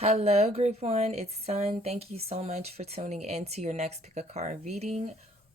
Hello, Group One. It's Sun. Thank you so much for tuning in to your next pick a card reading.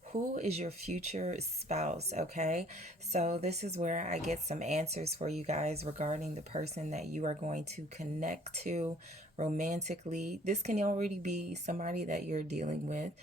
Who is your future spouse? Okay, so this is where I get some answers for you guys regarding the person that you are going to connect to romantically. This can already be somebody that you're dealing with.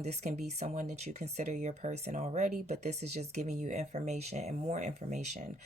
This can be someone that you consider your person already, but this is just giving you information and more information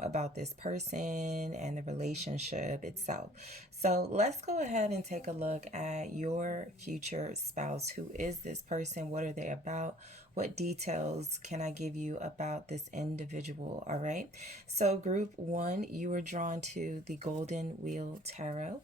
about this person and the relationship itself. So let's go ahead and take a look at your future spouse. Who is this person? What are they about? What details can I give you about this individual? All right. So, group one, you were drawn to the Golden Wheel Tarot.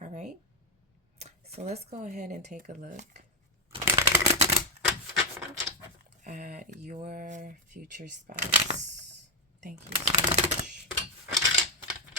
All right. So, let's go ahead and take a look at your future spouse. Thank you so much.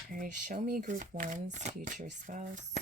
All right, show me group one's future spouse.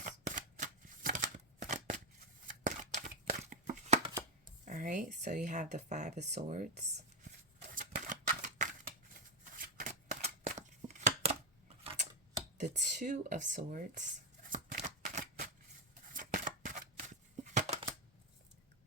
All right, so you have the Five of Swords, the Two of Swords,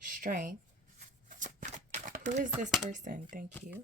Strength. Who is this person? Thank you.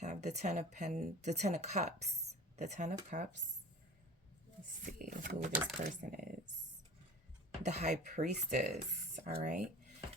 Have the Ten of Cups, the Ten of Cups. Let's see who this person is. The High Priestess. All right,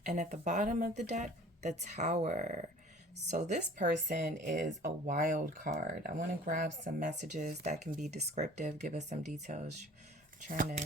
and at the bottom of the deck, the Tower. So this person is a wild card. I want to grab some messages that can be descriptive, give us some details. I'm trying to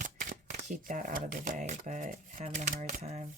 keep that out of the way, but having a hard time.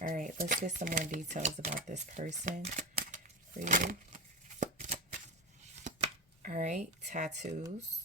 All right, let's get some more details about this person for you. All right, tattoos.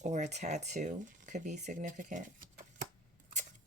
Or a tattoo could be significant.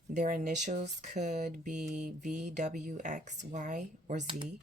Their initials could be V, W, X, Y, or Z.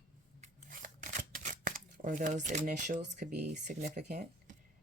Or those initials could be significant.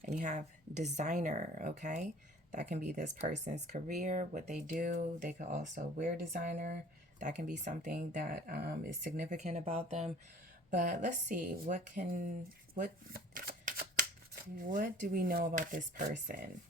And you have designer, okay? That can be this person's career, what they do. They could also wear designer. That can be something that is significant about them. But let's see, what do we know about this person?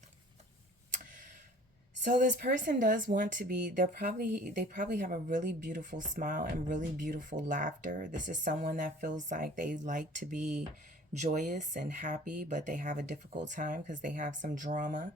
So this person does want to be, they probably have a really beautiful smile and really beautiful laughter. This is someone that feels like they like to be joyous and happy, but they have a difficult time because they have some drama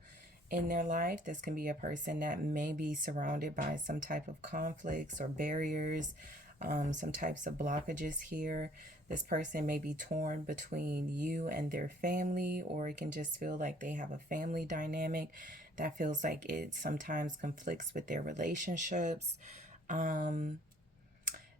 in their life. This can be a person that may be surrounded by some type of conflicts or barriers, some types of blockages here. This person may be torn between you and their family, or it can just feel like they have a family dynamic that feels like it sometimes conflicts with their relationships.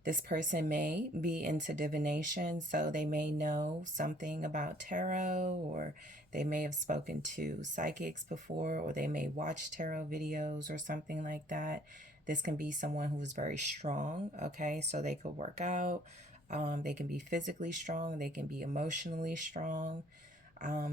This person may be into divination, so they may know something about tarot, or they may have spoken to psychics before, or they may watch tarot videos or something like that. This can be someone who is very strong, okay? So they could work out. They can be physically strong. They can be emotionally strong.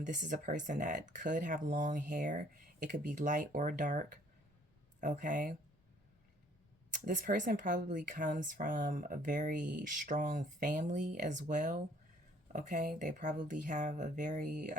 This is a person that could have long hair. It could be light or dark, okay? This person probably comes from a very strong family as well, okay? They probably have a very,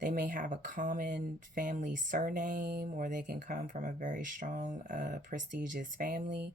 they may have a common family surname, or they can come from a very strong, prestigious family.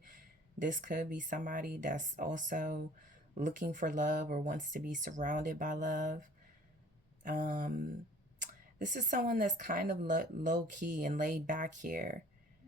This could be somebody that's also looking for love or wants to be surrounded by love. This is someone that's kind of low key and laid back here.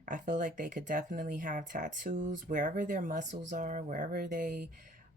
I feel like they could definitely have tattoos wherever their muscles are, whatever they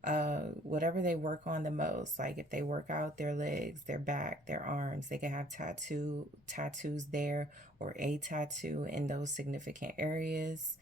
work on the most. Like if they work out their legs, their back, their arms, they could have tattoos there, or a tattoo in those significant areas.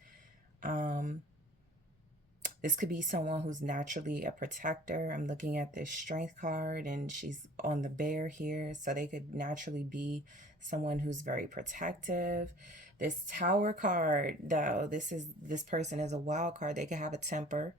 This could be someone who's naturally a protector. I'm looking at this strength card and she's on the bear here. So they could naturally be someone who's very protective. This tower card, though, this person is a wild card. They could have a temper,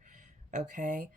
okay?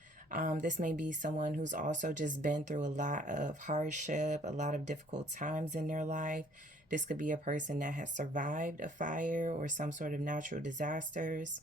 This may be someone who's also just been through a lot of hardship, a lot of difficult times in their life. This could be a person that has survived a fire or some sort of natural disasters.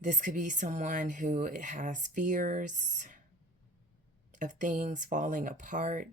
This could be someone who has fears. of things falling apart,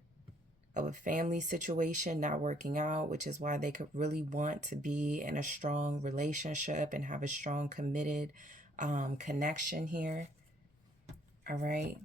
of a family situation not working out, which is why they could really want to be in a strong relationship and have a strong, committed connection here. All right.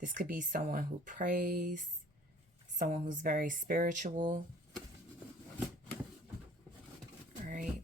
This could be someone who prays, someone who's very spiritual. All right.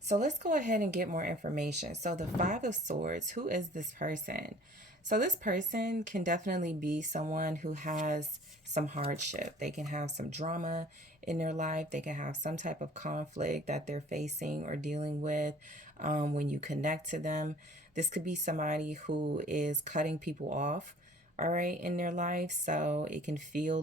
So let's go ahead and get more information. So the Five of Swords, who is this person? So this person can definitely be someone who has some hardship. They can have some drama in their life. They can have some type of conflict that they're facing or dealing with when you connect to them. This could be somebody who is cutting people off, all right, in their life. So it can feel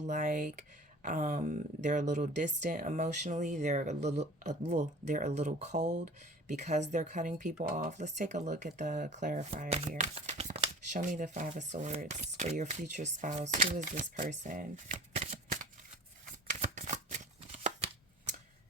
like they're a little distant emotionally. They're a little cold because they're cutting people off. Let's take a look at the clarifier here. Show me the Five of Swords for your future spouse. Who is this person?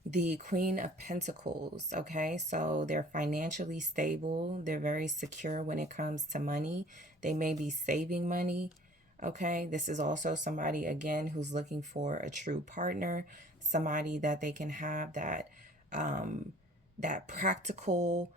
The Queen of Pentacles. Okay, so they're financially stable. They're very secure when it comes to money. They may be saving money. Okay, this is also somebody, again, who's looking for a true partner, somebody that they can have that practical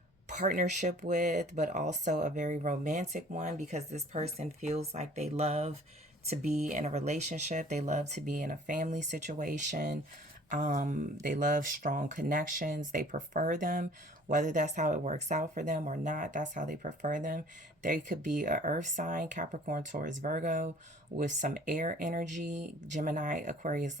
partnership with, but also a very romantic one, because this person feels like they love to be in a relationship. They love to be in a family situation. They love strong connections. They prefer them, whether that's how it works out for them or not. That's how they prefer them. They could be a earth sign, Capricorn, Taurus, Virgo, with some air energy, Gemini, Aquarius,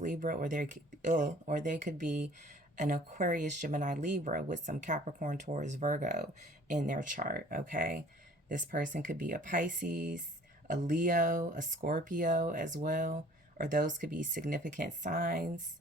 Libra, or they could be an Aquarius, Gemini, Libra with some Capricorn, Taurus, Virgo in their chart. Okay, this person could be a Pisces, a Leo, a Scorpio as well, or those could be significant signs.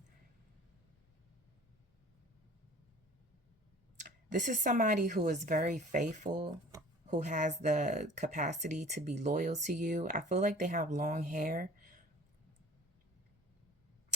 This is somebody who is very faithful, who has the capacity to be loyal to you. I feel like they have long hair.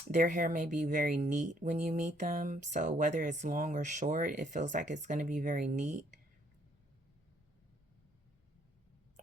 Their hair may be very neat when you meet them. So whether it's long or short, it feels like it's going to be very neat.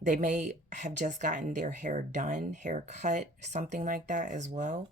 They may have just gotten their hair done, hair cut, something like that as well.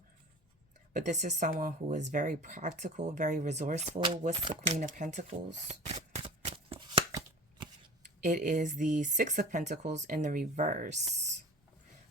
But this is someone who is very practical, very resourceful. What's the Queen of Pentacles? It is the Six of Pentacles in the reverse.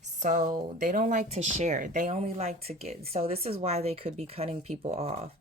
So they don't like to share. They only like to give. So this is why they could be cutting people off.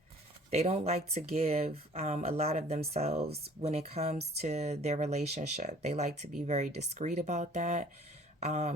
They don't like to give a lot of themselves when it comes to their relationship. They like to be very discreet about that.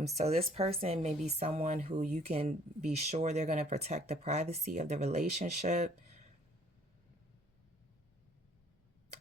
So this person may be someone who you can be sure they're going to protect the privacy of the relationship.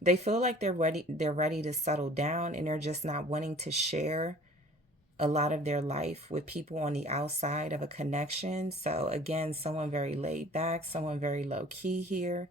They feel like they're ready to settle down, and they're just not wanting to share a lot of their life with people on the outside of a connection. So again, someone very laid back, someone very low key here.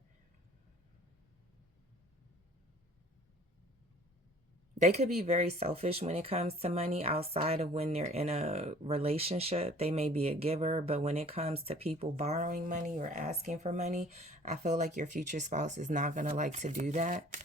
They could be very selfish when it comes to money outside of when they're in a relationship. They may be a giver, but when it comes to people borrowing money or asking for money, I feel like your future spouse is not going to like to do that.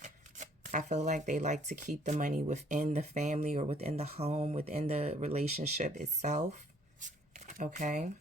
I feel like they like to keep the money within the family or within the home, within the relationship itself. Okay.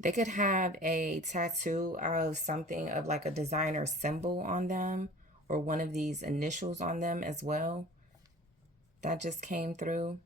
They could have a tattoo of something of like a designer symbol on them, or one of these initials on them as well. That just came through.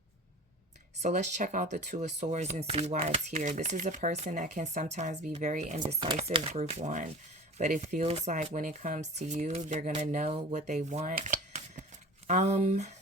So let's check out the Two of Swords and see why it's here. This is a person that can sometimes be very indecisive, group one. But it feels like when it comes to you, they're going to know what they want.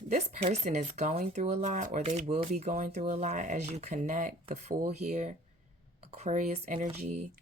This person is going through a lot, or they will be going through a lot as you connect. The Fool here, Aquarius energy.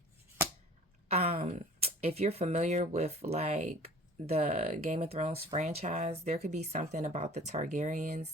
If you're familiar with like the Game of Thrones franchise, there could be something about the Targaryens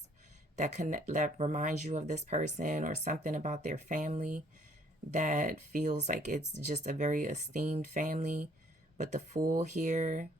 that reminds you of this person, or something about their family that feels like it's just a very esteemed family. But the Fool here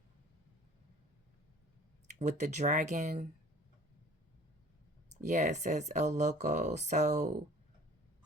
with the dragon, yeah, it says El Loco. So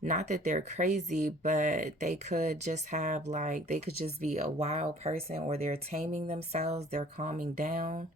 Not that they're crazy, but they could just have like, they could just be a wild person, or they're taming themselves, they're calming down.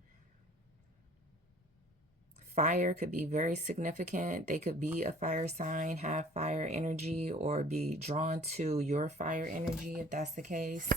Fire could be very significant. They could be a fire sign, have fire energy, or be drawn to your fire energy if that's the case.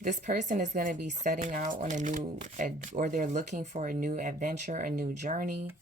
This person is going to be setting out on a new, or they're looking for a new adventure, a new journey.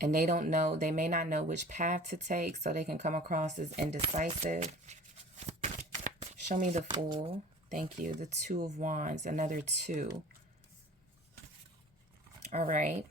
And they don't know, they may not know which path to take, so they can come across as indecisive. Show me the Fool. Thank you. The Two of Wands, another two. All right.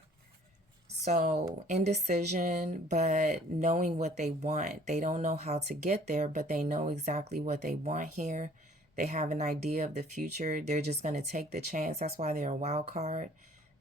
So indecision, but knowing what they want. They don't know how to get there, but they know exactly what they want here. They have an idea of the future. They're just going to take the chance. That's why they're a wild card.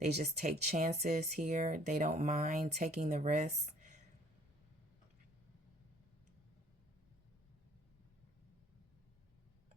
They just take chances here. They don't mind taking the risk.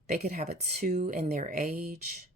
They could have a 2 in their age.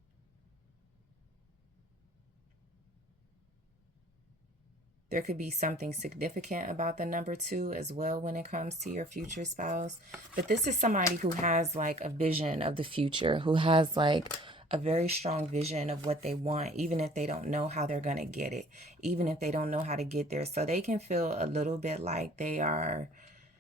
There could be something significant about the number 2 as well when it comes to your future spouse. But this is somebody who has like a vision of the future, who has like a very strong vision of what they want, even if they don't know how they're going to get it, even if they don't know how to get there. So they can feel a little bit like they are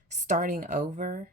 starting over,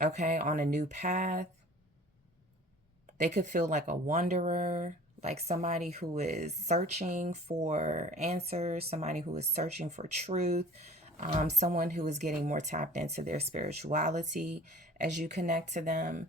okay, on a new path. They could feel like a wanderer, like somebody who is searching for answers, somebody who is searching for truth, someone who is getting more tapped into their spirituality as you connect to them.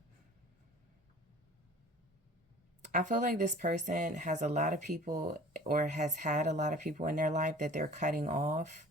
I feel like this person has a lot of people, or has had a lot of people in their life that they're cutting off.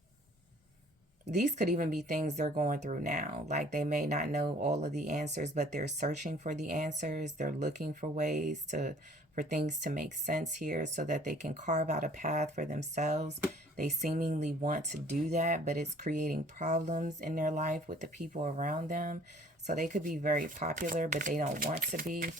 These could even be things they're going through now. Like they may not know all of the answers, but they're searching for the answers. They're looking for ways for things to make sense here so that they can carve out a path for themselves. They seemingly want to do that, but it's creating problems in their life with the people around them. So they could be very popular, but they don't want to be.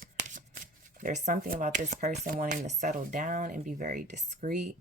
There's something about this person wanting to settle down and be very discreet.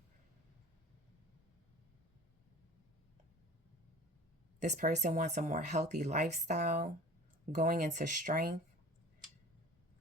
This person wants a more healthy lifestyle, going into strength.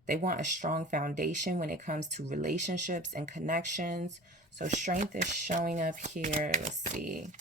They want a strong foundation when it comes to relationships and connections. So strength is showing up here. Let's see.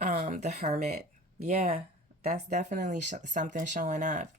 The Hermit. Yeah, that's definitely something showing up.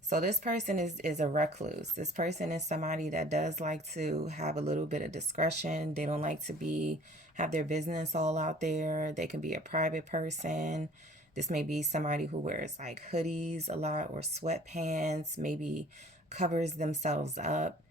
So this person is a recluse. This person is somebody that does like to have a little bit of discretion. They don't like to have their business all out there. They can be a private person. This may be somebody who wears like hoodies a lot, or sweatpants, maybe covers themselves up.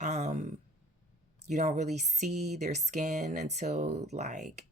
You don't really see their skin until like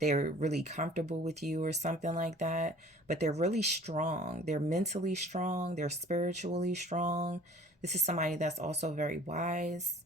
they're really comfortable with you or something like that. But they're really strong. They're mentally strong. They're spiritually strong. This is somebody that's also very wise.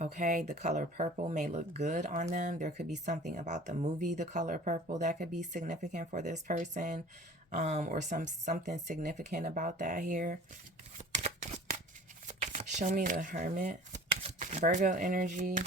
Okay, the color purple may look good on them. There could be something about the movie The Color Purple that could be significant for this person, or something significant about that here. Show me the Hermit. Virgo energy.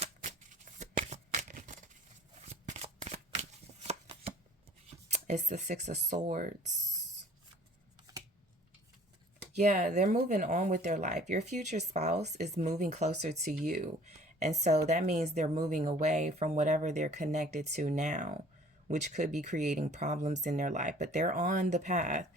It's the Six of Swords. Yeah, they're moving on with their life. Your future spouse is moving closer to you. And so that means they're moving away from whatever they're connected to now, which could be creating problems in their life. But they're on the path.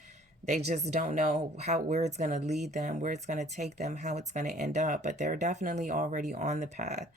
They just don't know where it's going to lead them, where it's going to take them, how it's going to end up. But they're definitely already on the path.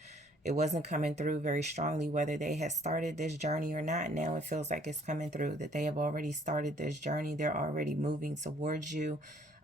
It wasn't coming through very strongly whether they had started this journey or not. Now it feels like it's coming through, that they have already started this journey. They're already moving towards you.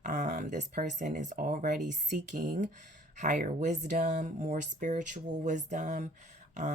This person is already seeking higher wisdom, more spiritual wisdom.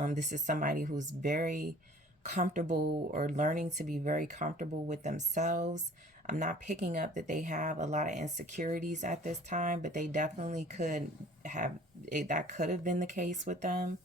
This is somebody who's very comfortable, or learning to be very comfortable with themselves. I'm not picking up that they have a lot of insecurities at this time, but they definitely could have it. That could have been the case with them.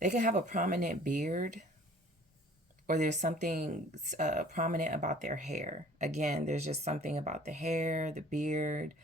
They could have a prominent beard, or there's something prominent about their hair. Again, there's just something about the hair, the beard,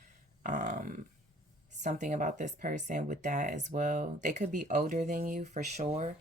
Something about this person with that as well. They could be older than you for sure.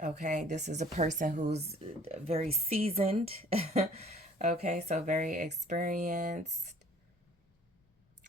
Okay, this is a person who's very seasoned. Okay, so very experienced.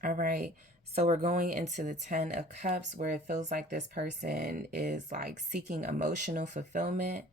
All right, so we're going into the 10 of Cups, where it feels like this person is like seeking emotional fulfillment.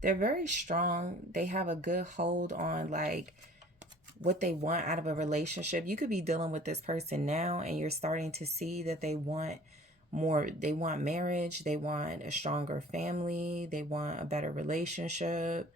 They're very strong. They have a good hold on like what they want out of a relationship. You could be dealing with this person now and you're starting to see that they want more. They want marriage, they want a stronger family, they want a better relationship.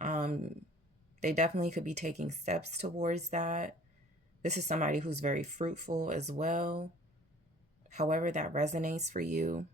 They definitely could be taking steps towards that. This is somebody who's very fruitful as well. However that resonates for you.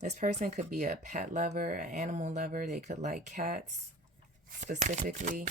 This person could be a pet lover, an animal lover. They could like cats specifically.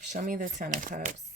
Show me the 10 of Cups.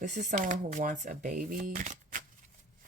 This is someone who wants a baby.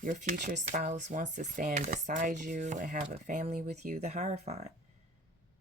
Your future spouse wants to stand beside you and have a family with you. The Hierophant.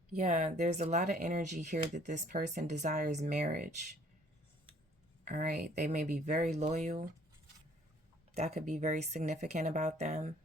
Yeah, there's a lot of energy here that this person desires marriage. All right, they may be very loyal. That could be very significant about them.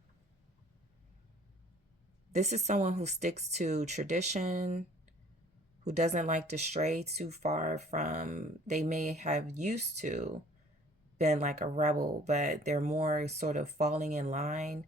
This is someone who sticks to tradition, who doesn't like to stray too far from, they may have used to been like a rebel, but they're more sort of falling in line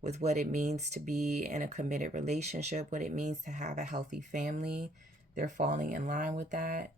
with what it means to be in a committed relationship, what it means to have a healthy family. They're falling in line with that.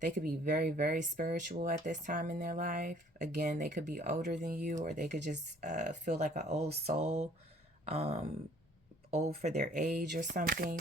They could be very, very spiritual at this time in their life. Again, they could be older than you, or they could just feel like an old soul, old for their age or something.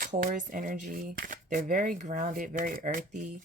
Taurus energy. They're very grounded, very earthy.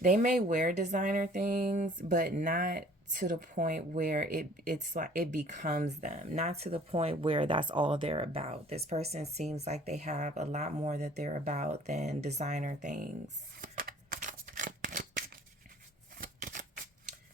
They may wear designer things, but not to the point where it's like it becomes them. Not to the point where that's all they're about. This person seems like they have a lot more that they're about than designer things.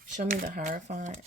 Show me the Hierophant.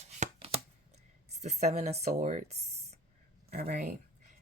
It's the 7 of Swords. All right.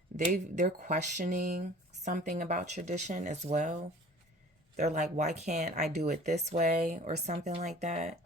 They're questioning something about tradition as well. They're like, why can't I do it this way or something like that?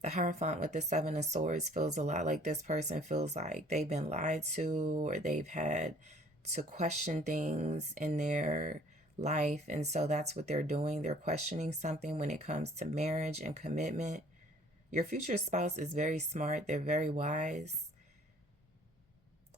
The Hierophant with the 7 of Swords feels a lot like this person feels like they've been lied to, or they've had to question things in their life. And so that's what they're doing. They're questioning something when it comes to marriage and commitment. Your future spouse is very smart. They're very wise.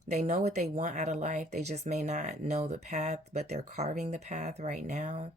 They know what they want out of life. They just may not know the path, but they're carving the path right now.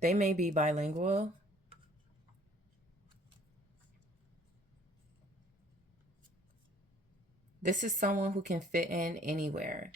They may be bilingual. This is someone who can fit in anywhere.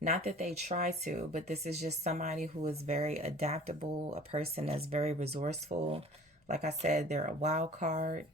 Not that they try to, but this is just somebody who is very adaptable, a person that's very resourceful. Like I said, they're a wild card.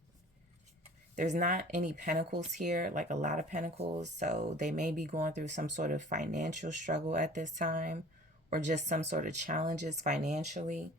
There's not any pentacles here, like a lot of pentacles, so they may be going through some sort of financial struggle at this time, or just some sort of challenges financially.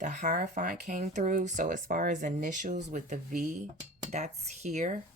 The Hierophant came through. So as far as initials with the V, that's here.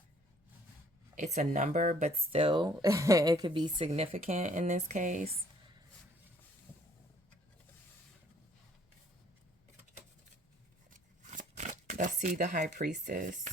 It's a number, but still, it could be significant in this case. Let's see the High Priestess.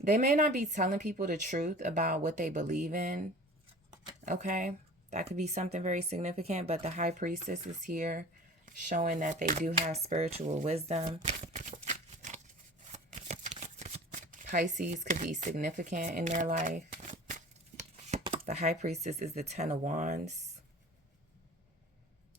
They may not be telling people the truth about what they believe in. Okay, that could be something very significant, but the High Priestess is here, showing that they do have spiritual wisdom. Pisces could be significant in their life. The High Priestess is the 10 of Wands.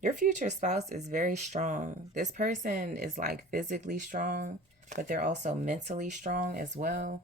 Your future spouse is very strong. This person is like physically strong, but they're also mentally strong as well.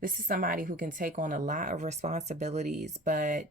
This is somebody who can take on a lot of responsibilities, but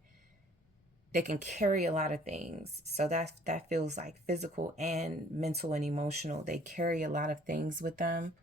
they can carry a lot of things. So that feels like physical and mental and emotional. They carry a lot of things with them,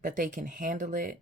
but they can handle it.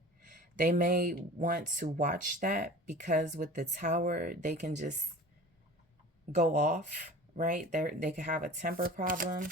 They may want to watch that, because with the Tower, they can just go off, right? They could have a temper problem.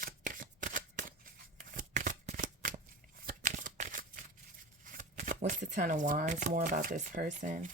What's the Ten of Wands? More about this person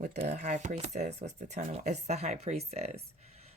with the High Priestess. What's the Ten of Wands? It's the High Priestess.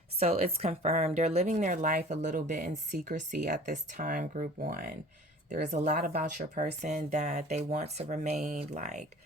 So it's confirmed. They're living their life a little bit in secrecy at this time, group one. There is a lot about your person that they want to remain like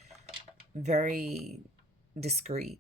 very discreet.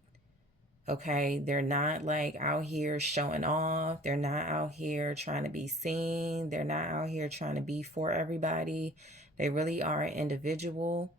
Okay, they're not like out here showing off. They're not out here trying to be seen. They're not out here trying to be for everybody. They really are an individual.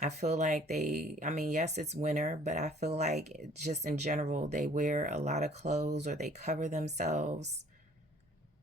I feel like I mean, yes, it's winter, but I feel like just in general, they wear a lot of clothes or they cover themselves.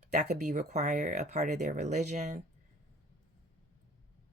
That could be required, a part of their religion.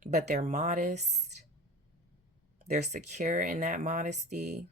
But they're modest. They're secure in that modesty.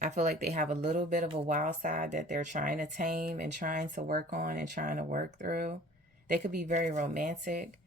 I feel like they have a little bit of a wild side that they're trying to tame and trying to work on and trying to work through. They could be very romantic.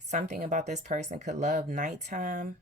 Something about this person could love nighttime.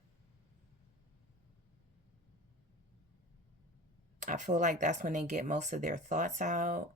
I feel like that's when they get most of their thoughts out.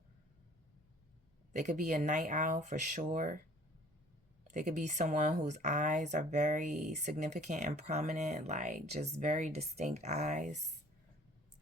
They could be a night owl for sure. They could be someone whose eyes are very significant and prominent, like just very distinct eyes.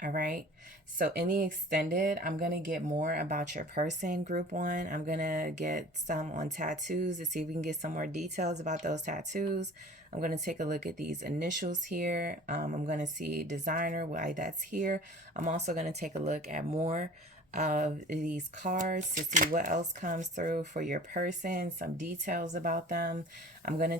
All right. So in the extended, I'm going to get more about your person, group one. I'm going to get some on tattoos to see if we can get some more details about those tattoos. I'm going to take a look at these initials here. I'm going to see designer, why that's here. I'm also going to take a look at more of these cards to see what else comes through for your person, some details about them. I'm going to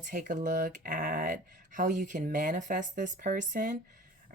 take a look at how you can manifest this person.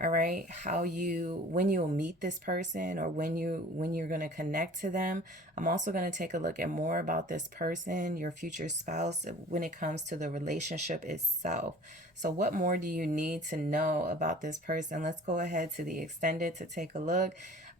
All right, when you'll meet this person or when you're going to connect to them. I'm also going to take a look at more about this person, your future spouse, when it comes to the relationship itself. So what more do you need to know about this person? Let's go ahead to the extended to take a look.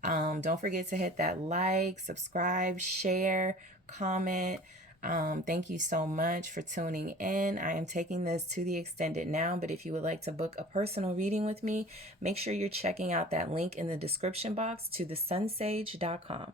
Don't forget to hit that like, subscribe, share, comment. Thank you so much for tuning in. I am taking this to the extended now, but if you would like to book a personal reading with me, make sure you're checking out that link in the description box to TheSunSage.com.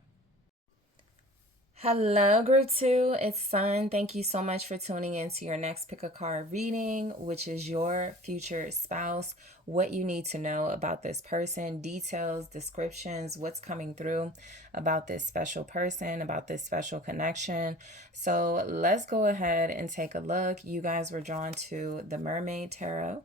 Hello, group two. It's Sun. Thank you so much for tuning in to your next pick a card reading, which is your future spouse, what you need to know about this person, details, descriptions, what's coming through about this special person, about this special connection. So let's go ahead and take a look. You guys were drawn to the Mermaid Tarot.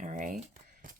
All right.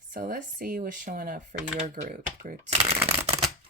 So let's see what's showing up for your group two.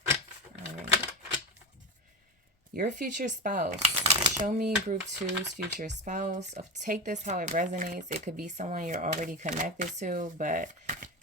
All right. Your future spouse. Show me group two's future spouse. Take this how it resonates. It could be someone you're already connected to, but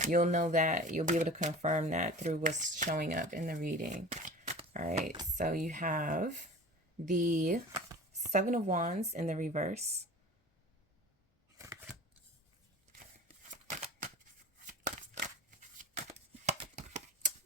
you'll know that. You'll be able to confirm that through what's showing up in the reading. All right. So you have the Seven of Wands in the reverse.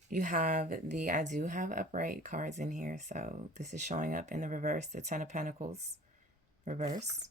You have I do have upright cards in here, so this is showing up in the reverse, the Ten of Pentacles, reverse.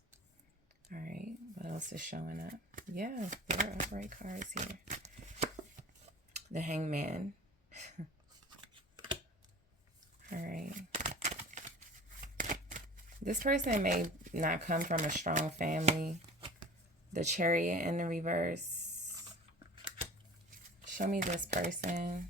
All right, what else is showing up? Yeah, there are upright cards here. The Hangman. All right. This person may not come from a strong family. The Chariot in the reverse. Show me this person.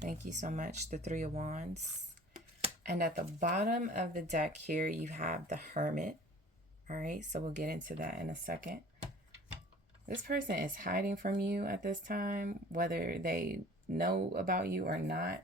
Thank you so much. The Three of Wands. And at the bottom of the deck here, you have the Hermit. All right, so we'll get into that in a second. This person is hiding from you at this time, whether they know about you or not.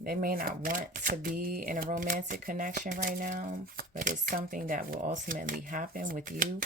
They may not want to be in a romantic connection right now, but it's something that will ultimately happen with you.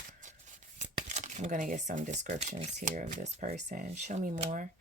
I'm going to get some descriptions here of this person. Show me more.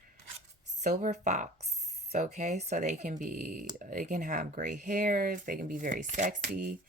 Silver Fox. Okay, so they can have gray hairs, they can be very sexy,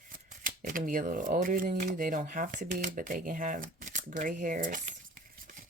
they can be a little older than you, they don't have to be, but they can have gray hairs,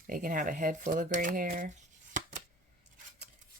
they can have a head full of gray hair.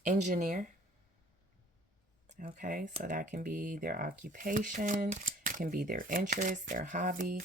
Engineer. Okay, so that can be their occupation, can be their interest, their hobby,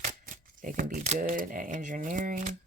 they can be good at engineering.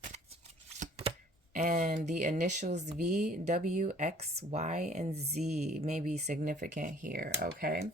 And the initials V, W, X, Y, and Z may be significant here, okay?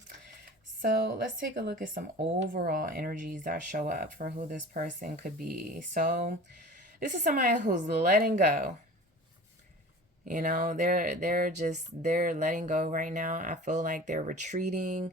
So let's take a look at some overall energies that show up for who this person could be. So this is somebody who's letting go. You know, they're letting go right now. I feel like they're retreating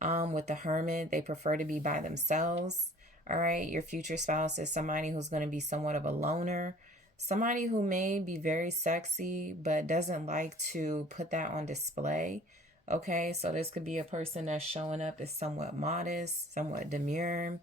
with the hermit. They prefer to be by themselves. All right. Your future spouse is somebody who's going to be somewhat of a loner. Somebody who may be very sexy but doesn't like to put that on display. Okay, so this could be a person that's showing up as somewhat modest, somewhat demure.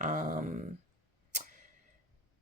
Um,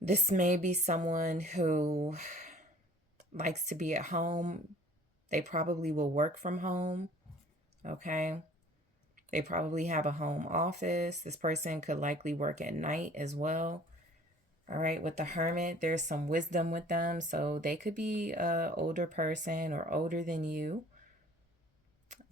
this may be someone who likes to be at home. They probably will work from home. Okay. They probably have a home office. This person could likely work at night as well. All right. With the hermit, there's some wisdom with them. So they could be an older person or older than you.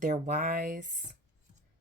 They're wise.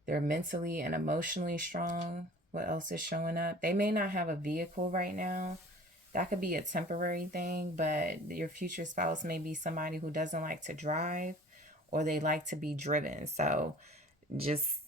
They're mentally and emotionally strong. What else is showing up? They may not have a vehicle right now. That could be a temporary thing, but your future spouse may be somebody who doesn't like to drive or they like to be driven. So just,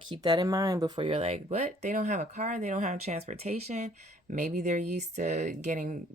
keep that in mind before you're like, what? They don't have a car, they don't have transportation. Maybe they're used to getting,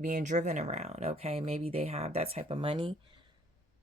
being driven around. Okay. Maybe they have that type of money.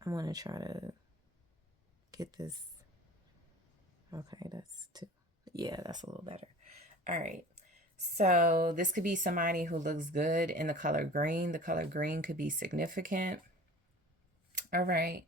I'm going to try to get this. Okay. That's two. Yeah, that's a little better. All right. So this could be somebody who looks good in the color green. The color green could be significant. All right.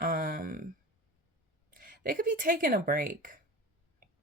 They could be taking a break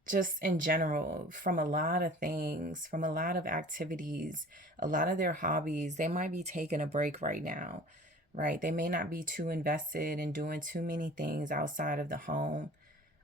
just in general from a lot of things, from a lot of activities, a lot of their hobbies. They might be taking a break right now, right? They may not be too invested in doing too many things outside of the home.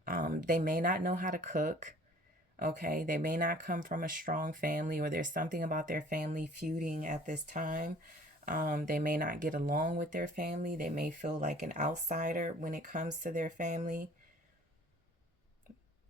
They may not know how to cook. Okay, they may not come from a strong family, or there's something about their family feuding at this time. They may not get along with their family. They may feel like an outsider when it comes to their family.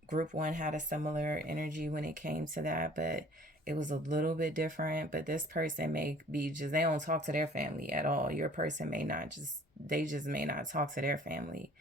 Group one had a similar energy when it came to that, but it was a little bit different. But this person may be just, they don't talk to their family at all. Your person may not they just may not talk to their family.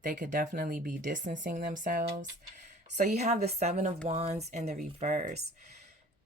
They could definitely be distancing themselves. So you have the Seven of Wands in the reverse.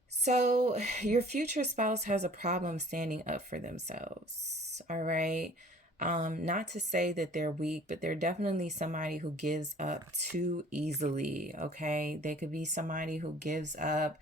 So your future spouse has a problem standing up for themselves. All right. Not to say that they're weak, but they're definitely somebody who gives up too easily. Okay. They could be somebody who gives up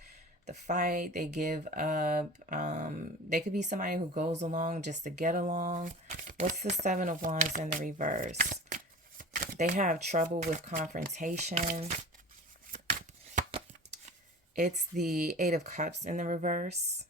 the fight. They give up. They could be somebody who goes along just to get along. What's the Seven of Wands in the reverse? They have trouble with confrontation. It's the Eight of Cups in the reverse.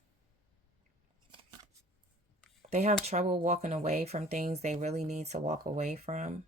They have trouble walking away from things they really need to walk away from.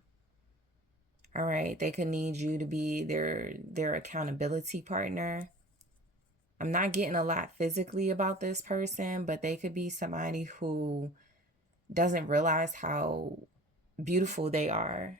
All right. They could need you to be their accountability partner. I'm not getting a lot physically about this person, but they could be somebody who doesn't realize how beautiful they are,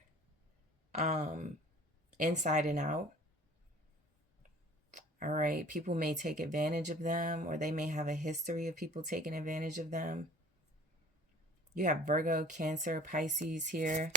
inside and out. All right. People may take advantage of them, or they may have a history of people taking advantage of them. You have Virgo, Cancer, Pisces here.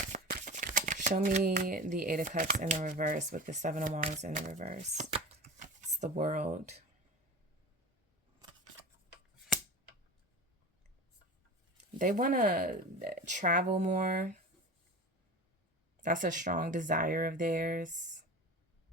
Show me the Eight of Cups in the reverse with the Seven of Wands in the reverse. It's the World. They want to travel more. That's a strong desire of theirs.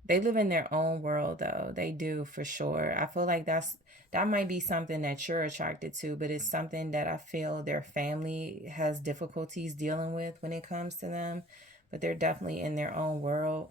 They live in their own world, though. They do, for sure. I feel like that might be something that you're attracted to, but it's something that I feel their family has difficulties dealing with when it comes to them. But they're definitely in their own world.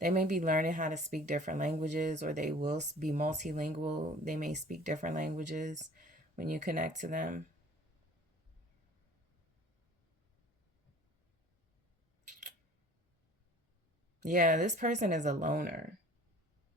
They may be learning how to speak different languages, or they will be multilingual. They may speak different languages when you connect to them. Yeah, this person is a loner.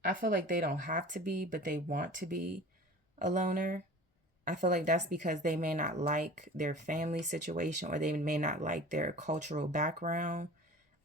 I feel like they don't have to be, but they want to be a loner. I feel like that's because they may not like their family situation, or they may not like their cultural background.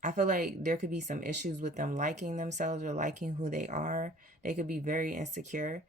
I feel like there could be some issues with them liking themselves or liking who they are. They could be very insecure.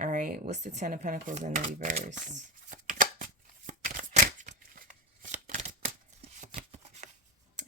All right, what's the Ten of Pentacles in the reverse?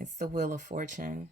It's the Wheel of Fortune.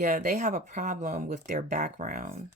Yeah, they have a problem with their background,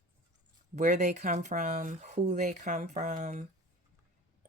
where they come from, who they come from.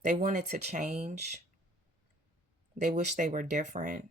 They want it to change. They wish they were different.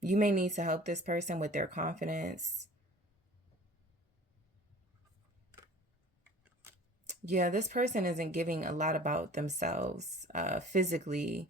You may need to help this person with their confidence. Yeah, this person isn't giving a lot about themselves physically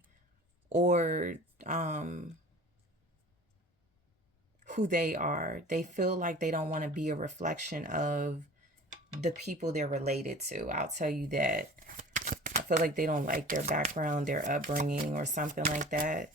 or um, who they are. They feel like they don't want to be a reflection of the people they're related to. I'll tell you that. I feel like they don't like their background, their upbringing, or something like that.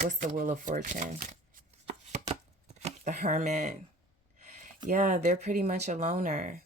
What's the Wheel of Fortune? The Hermit. Yeah, they're pretty much a loner.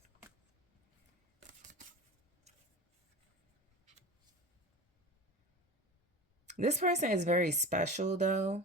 This person is very special, though.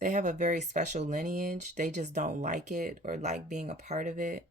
They have a very special lineage. They just don't like it or like being a part of it.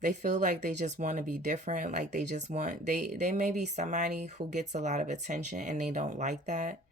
They feel like they just want to be different. Like they just want, they may be somebody who gets a lot of attention and they don't like that.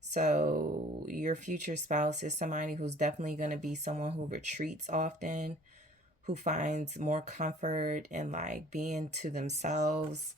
So your future spouse is somebody who's definitely going to be someone who retreats often, who finds more comfort in like being to themselves,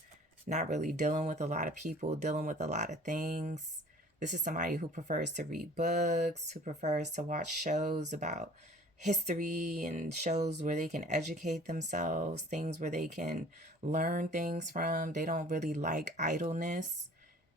not really dealing with a lot of people, dealing with a lot of things. This is somebody who prefers to read books, who prefers to watch shows about history and shows where they can educate themselves, things where they can learn things from. They don't really like idleness.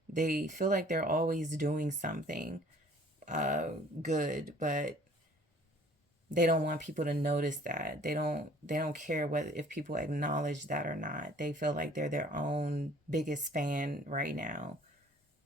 They feel like they're always doing something good, but they don't want people to notice that. They don't care whether if people acknowledge that or not. They feel like they're their own biggest fan right now.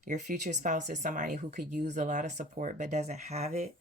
Your future spouse is somebody who could use a lot of support but doesn't have it.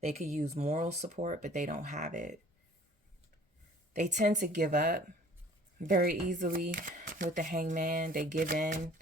They could use moral support but they don't have it. They tend to give up very easily with the Hangman. They give in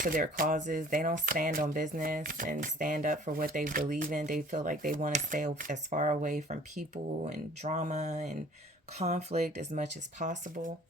to their causes. They don't stand on business and stand up for what they believe in. They feel like they want to stay as far away from people and drama and conflict as much as possible.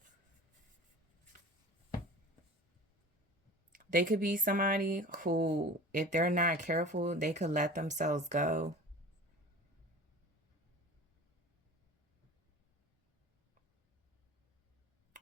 They could be somebody who, if they're not careful, they could let themselves go.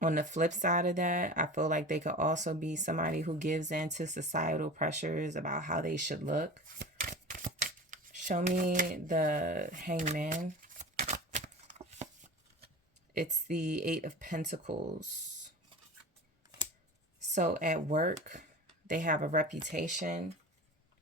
On the flip side of that, I feel like they could also be somebody who gives in to societal pressures about how they should look. Show me the Hangman. It's the Eight of Pentacles. So at work, they have a reputation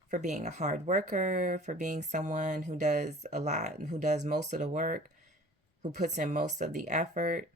for being a hard worker, for being someone who does a lot, who does most of the work, who puts in most of the effort.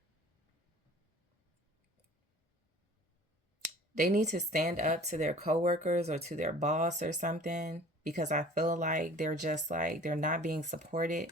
They need to stand up to their coworkers or to their boss or something, because I feel like they're just like they're not being supported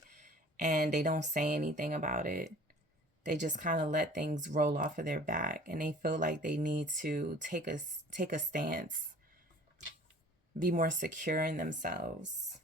and they don't say anything about it. They just kind of let things roll off of their back, and they feel like they need to take a stance, be more secure in themselves,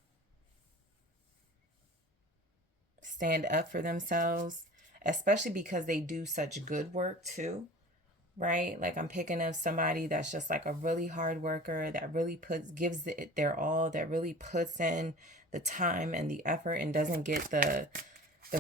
stand up for themselves, especially because they do such good work too, right? Like I'm picking up somebody that's just like a really hard worker that really gives it their all, that really puts in the time and the effort and doesn't get the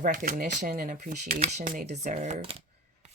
recognition and appreciation they deserve.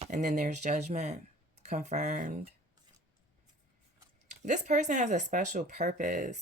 And then there's Judgment, confirmed. This person has a special purpose.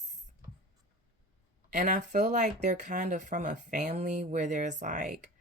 And I feel like they're kind of from a family where there's like,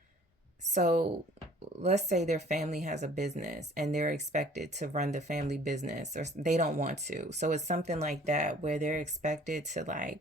so let's say their family has a business and they're expected to run the family business, or they don't want to. So it's something like that where they're expected to like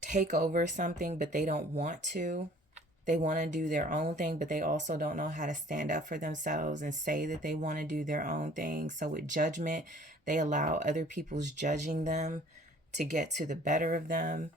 take over something, but they don't want to. They want to do their own thing, but they also don't know how to stand up for themselves and say that they want to do their own thing. So with Judgment, they allow other people's judging them to get to the better of them.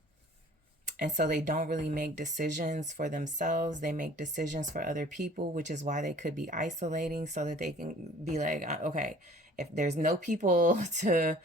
And so they don't really make decisions for themselves. They make decisions for other people, which is why they could be isolating, so that they can be like, okay, if there's no people to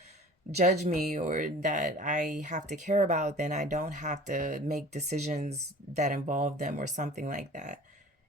judge me or that I have to care about, then I don't have to make decisions that involve them or something like that.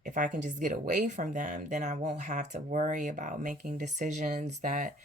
If I can just get away from them, then I won't have to worry about making decisions that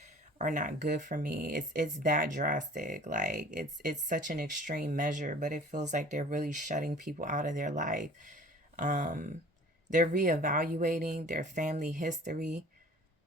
are not good for me. It's that drastic. Like it's such an extreme measure, but it feels like they're really shutting people out of their life. Um, they're reevaluating their family history.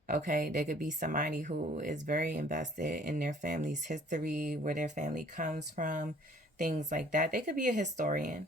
Okay, they could be somebody who is very invested in their family's history, where their family comes from, things like that. They could be a historian.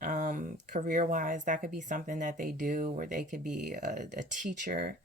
Career wise, that could be something that they do, or they could be a teacher.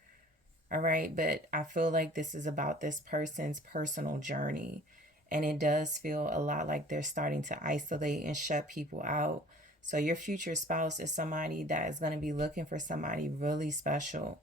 All right, but I feel like this is about this person's personal journey. And it does feel a lot like they're starting to isolate and shut people out. So your future spouse is somebody that is going to be looking for somebody really special.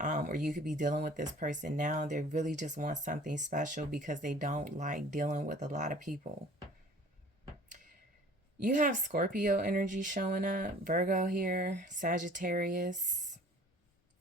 Or you could be dealing with this person now. They really just want something special because they don't like dealing with a lot of people. You have Scorpio energy showing up, Virgo here, Sagittarius,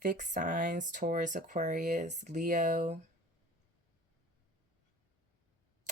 fixed signs, Taurus, Aquarius, Leo,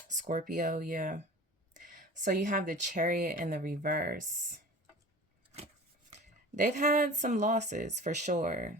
Scorpio, yeah. So you have the Chariot in the reverse. They've had some losses for sure.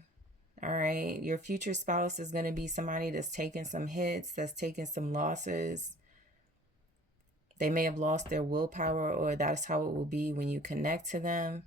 All right. Your future spouse is going to be somebody that's taken some hits, that's taken some losses. They may have lost their willpower, or that's how it will be when you connect to them.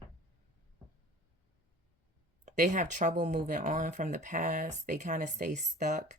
They have trouble moving on from the past. They kind of stay stuck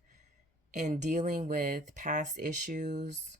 in dealing with past issues,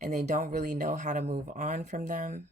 and they don't really know how to move on from them.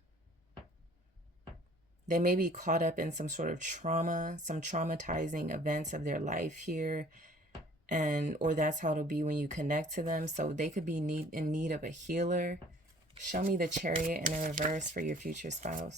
They may be caught up in some sort of trauma, some traumatizing events of their life here, and or that's how it'll be when you connect to them. So they could be in need of a healer. Show me the Chariot in the reverse for your future spouse.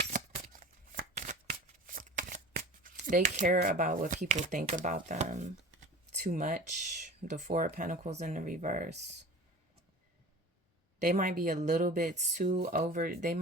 They care about what people think about them too much. The Four of Pentacles in the reverse. They might be a little bit too overgiving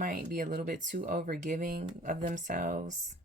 of themselves.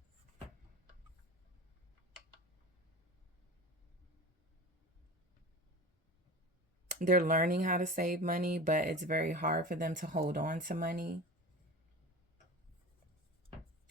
They're learning how to save money, but it's very hard for them to hold on to money.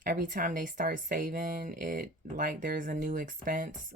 Every time they start saving, it like there's a new expense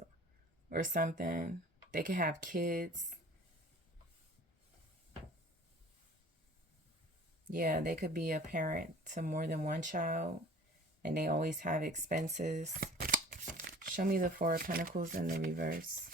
or something. They could have kids. Yeah, they could be a parent to more than one child, and they always have expenses. Show me the Four of Pentacles in the reverse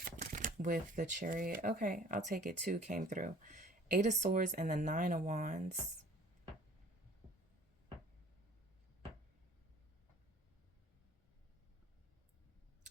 with the Chariot. Okay, I'll take it. 2 came through. 8 of Swords and the 9 of Wands.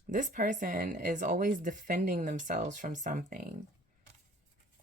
This person is always defending themselves from something.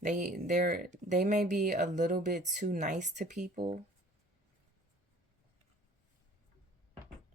They may be a little bit too nice to people.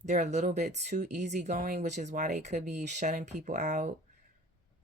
They're a little bit too easygoing, which is why they could be shutting people out,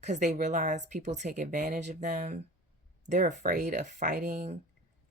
because they realize people take advantage of them. They're afraid of fighting.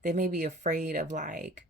They may be afraid of like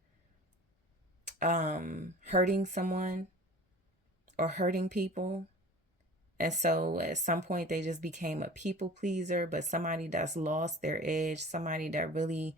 hurting someone or hurting people. And so at some point they just became a people pleaser, but somebody that's lost their edge, somebody that really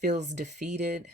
feels defeated,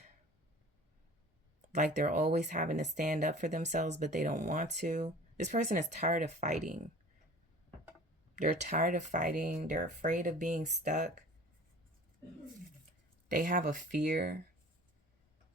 like they're always having to stand up for themselves, but they don't want to. This person is tired of fighting. They're tired of fighting. They're afraid of being stuck. They have a fear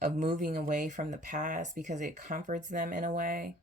of moving away from the past because it comforts them in a way.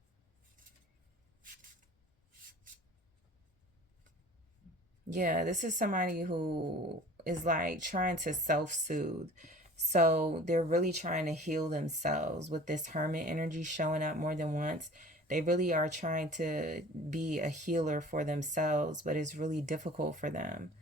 Yeah, this is somebody who is like trying to self-soothe. So they're really trying to heal themselves with this Hermit energy showing up more than once. They really are trying to be a healer for themselves, but it's really difficult for them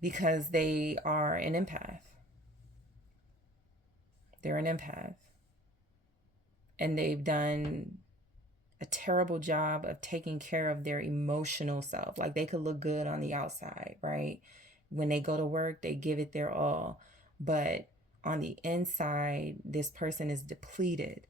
because they are an empath. They're an empath. And they've done a terrible job of taking care of their emotional self. Like they could look good on the outside, right? When they go to work, they give it their all. But on the inside, this person is depleted.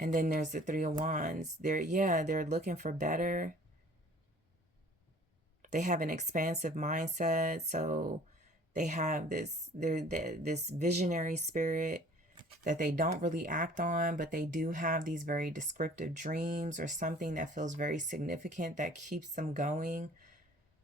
And then there's the Three of Wands. They're looking for better. They have an expansive mindset. So they have this visionary spirit that they don't really act on, but they do have these very descriptive dreams or something that feels very significant that keeps them going.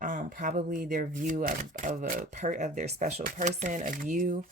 Probably their view of their special person, of you.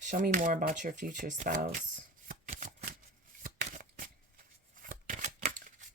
Show me more about your future spouse.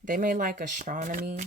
They may like astronomy.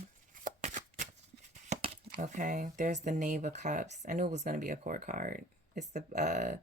Okay, there's the Knave of Cups. I knew it was going to be a court card. It's the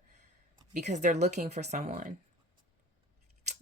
because they're looking for someone.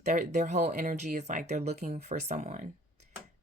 Their whole energy is like they're looking for someone.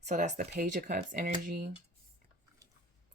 So that's the Page of Cups energy.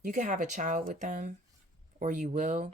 You could have a child with them, or you will.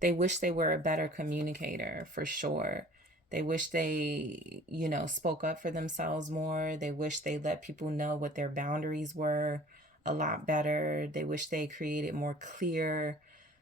They wish they were a better communicator, for sure. They wish they, spoke up for themselves more. They wish they let people know what their boundaries were a lot better. They wish they created more clear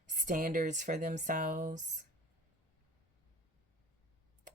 standards for themselves.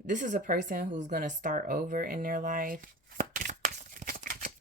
This is a person who's going to start over in their life.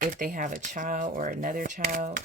If they have a child or another child,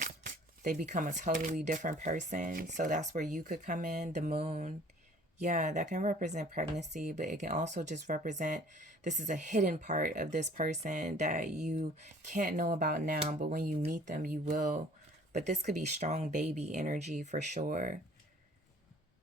they become a totally different person. So that's where you could come in, the moon. Yeah, that can represent pregnancy, but it can also just represent this is a hidden part of this person that you can't know about now, but when you meet them, you will. But this could be strong baby energy for sure.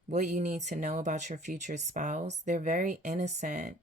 What you need to know about your future spouse, they're very innocent.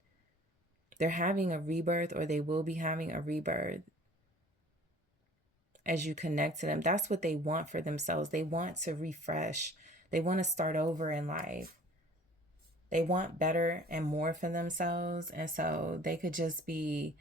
They're having a rebirth, or they will be having a rebirth as you connect to them. That's what they want for themselves. They want to refresh. They want to start over in life. They want better and more for themselves. And so they could just be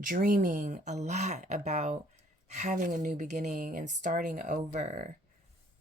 dreaming a lot about having a new beginning and starting over.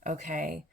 Okay.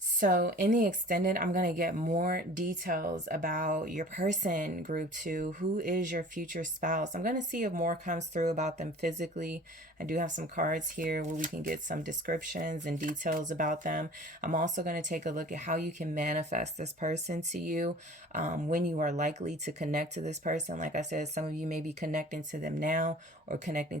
So in the extended, I'm going to get more details about your person, group 2. Who is your future spouse? I'm going to see if more comes through about them physically. I do have some cards here where we can get some descriptions and details about them. I'm also going to take a look at how you can manifest this person to you, when you are likely to connect to this person. Like I said, some of you may be connecting to them now or connecting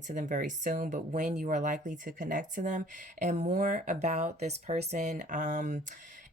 to them very soon, but when you are likely to connect to them, and more about this person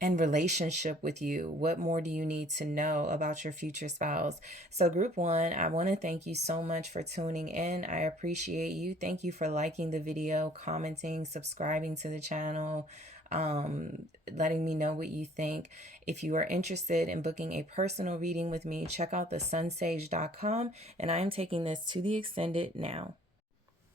and relationship with you. What more do you need to know about your future spouse? So group 1, I want to thank you so much for tuning in. I appreciate you. Thank you for liking the video, commenting, subscribing to the channel, letting me know what you think. If you are interested in booking a personal reading with me, check out TheSunSage.com, and I am taking this to the extended now.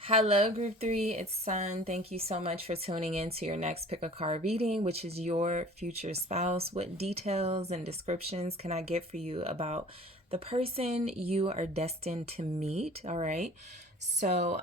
Hello, group 3, it's Sun. Thank you so much for tuning in to your next pick a card reading, which is your future spouse. What details and descriptions can I get for you about the person you are destined to meet? All right. So,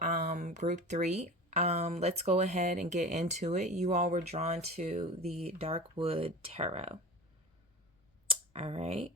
group 3, let's go ahead and get into it. You all were drawn to the Darkwood Tarot. All right.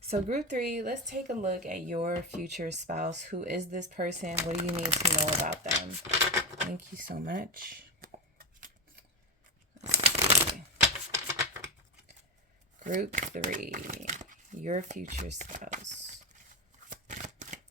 So group 3, let's take a look at your future spouse. Who is this person? What do you need to know about them? Thank you so much. Let's see. Group 3, your future spouse.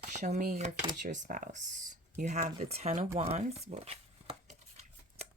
Show me your future spouse. You have the Ten of Wands.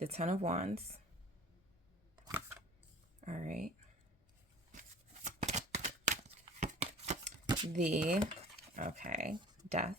The Ten of Wands. All right. Death.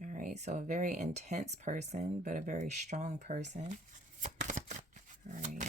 All right, so a very intense person, but a very strong person. All right.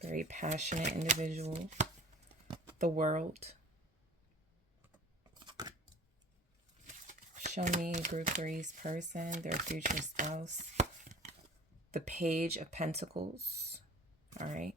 Very passionate individual. The World. Show me group 3's person, their future spouse. The Page of Pentacles. All right.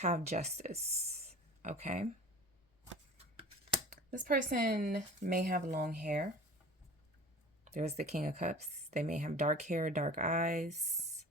Have Justice. Okay. This person may have long hair. There's the King of Cups. They may have dark hair, dark eyes.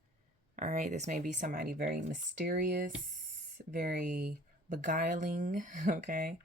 All right. This may be somebody very mysterious, very beguiling. Okay.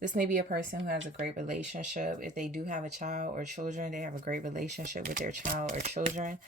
This may be a person who has a great relationship. If they do have a child or children, they have a great relationship with their child or children.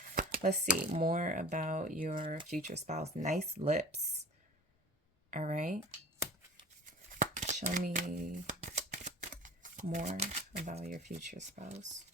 Let's see more about your future spouse. Nice lips. All right. Show me more about your future spouse.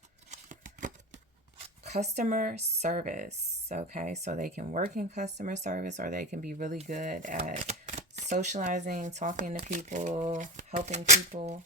Customer service. Okay, so they can work in customer service, or they can be really good at socializing, talking to people, helping people.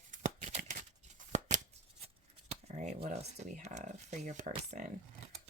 All right, what else do we have for your person?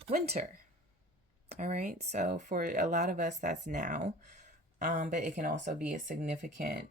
Winter. All right, so for a lot of us, that's now, but it can also be a significant,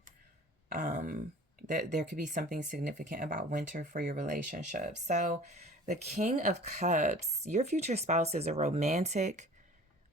that there could be something significant about winter for your relationship. So the King of Cups, your future spouse is a romantic.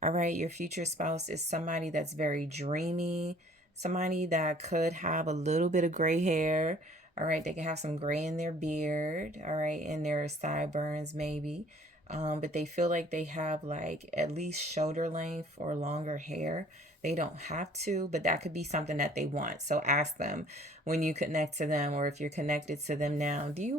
All right, your future spouse is somebody that's very dreamy, somebody that could have a little bit of gray hair. All right, they can have some gray in their beard, all right, in their sideburns maybe. But they feel like they have like at least shoulder length or longer hair. They don't have to, but that could be something that they want. So ask them when you connect to them, or if you're connected to them now, do you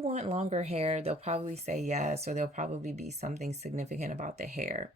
want longer hair? They'll probably say yes, or there'll probably be something significant about the hair.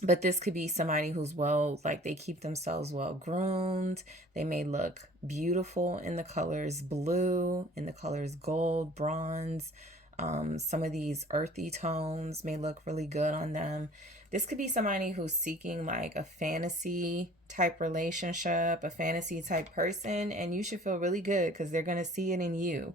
But this could be somebody who's well, like they keep themselves well groomed. They may look beautiful in the colors blue, in the colors gold, bronze. Some of these earthy tones may look really good on them. This could be somebody who's seeking like a fantasy type relationship, a fantasy type person, and you should feel really good because they're going to see it in you.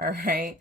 All right.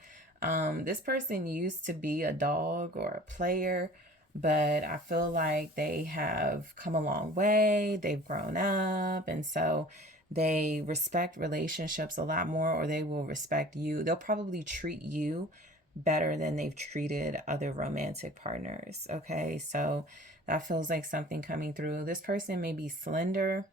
This person used to be a dog or a player, but I feel like they have come a long way. They've grown up, and so they respect relationships a lot more, or they will respect you. They'll probably treat you better than they've treated other romantic partners. Okay, so that feels like something coming through. This person may be slender.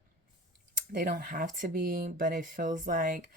They don't have to be, but it feels like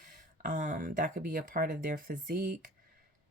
that could be a part of their physique.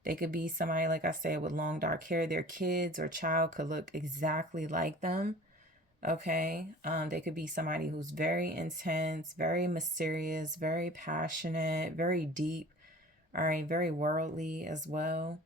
They could be somebody, like I said, with long dark hair. Their kids or child could look exactly like them. Okay. They could be somebody who's very intense, very mysterious, very passionate, very deep. All right. Very worldly as well.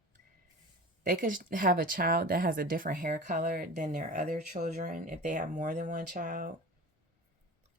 They could have a child that has a different hair color than their other children if they have more than one child.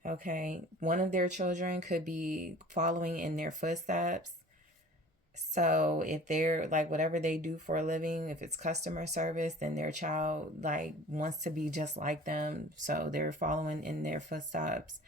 Okay. One of their children could be following in their footsteps. So if they're like whatever they do for a living, if it's customer service, then their child like wants to be just like them. So they're following in their footsteps.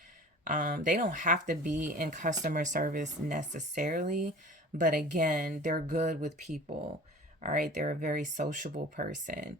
They don't have to be in customer service necessarily, but again, they're good with people. All right, they're a very sociable person.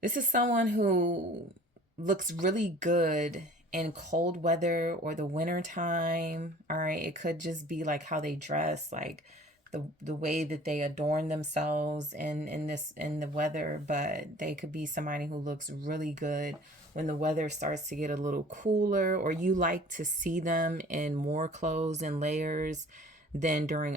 This is someone who looks really good in cold weather or the winter time. All right. It could just be like how they dress, like the way that they adorn themselves in the weather, but they could be somebody who looks really good when the weather starts to get a little cooler, or you like to see them in more clothes and layers than during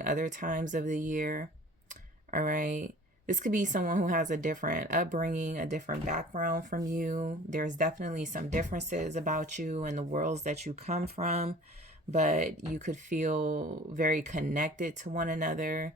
other times of the year. All right. This could be someone who has a different upbringing, a different background from you. There's definitely some differences about you and the worlds that you come from, but you could feel very connected to one another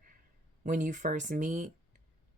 when you first meet.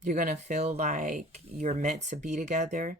You're going to feel like you're meant to be together.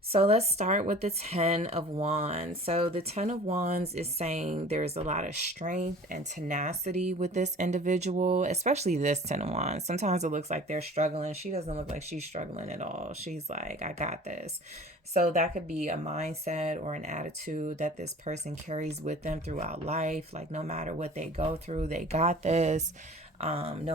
So let's start with the 10 of Wands. So the 10 of Wands is saying there's a lot of strength and tenacity with this individual, especially this 10 of Wands. Sometimes it looks like they're struggling. She doesn't look like she's struggling at all. She's like, I got this. So that could be a mindset or an attitude that this person carries with them throughout life. Like no matter what they go through, they got this. No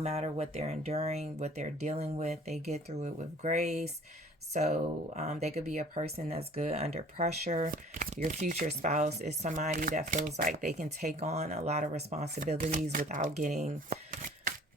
matter what they're enduring, what they're dealing with, they get through it with grace. So they could be a person that's good under pressure. Your future spouse is somebody that feels like they can take on a lot of responsibilities without getting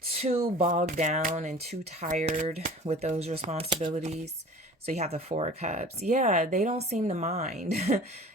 too bogged down and too tired with those responsibilities. So you have the 4 of Cups. Yeah, they don't seem to mind.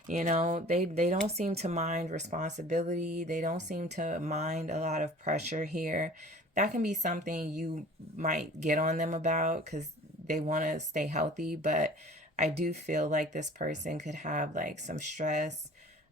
They don't seem to mind responsibility. They don't seem to mind a lot of pressure here. That can be something you might get on them about because they want to stay healthy. But I do feel like this person could have like some stress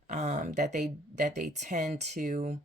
that they tend to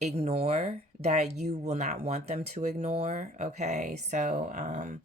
ignore, that you will not want them to ignore. Okay, so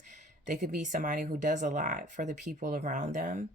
they could be somebody who does a lot for the people around them,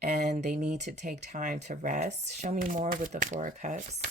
and they need to take time to rest. Show me more with the 4 of Cups.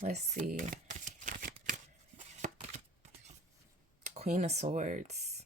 Let's see. Queen of Swords.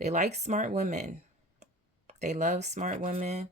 They like smart women. They love smart women.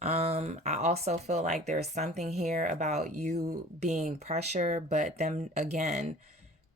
I also feel like there's something here about you being pressure, but them again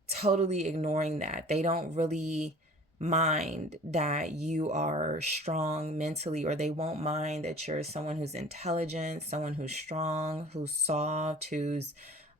totally ignoring that. They don't really mind that you are strong mentally, or they won't mind that you're someone who's intelligent, someone who's strong, who's soft, who's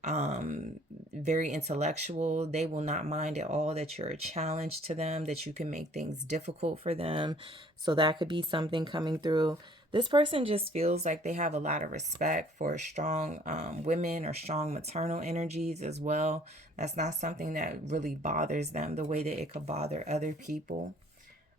um very intellectual. They will not mind at all that you're a challenge to them, that you can make things difficult for them. So that could be something coming through. This person just feels like they have a lot of respect for strong women or strong maternal energies as well. That's not something that really bothers them the way that it could bother other people.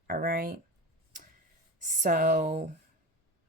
All right. So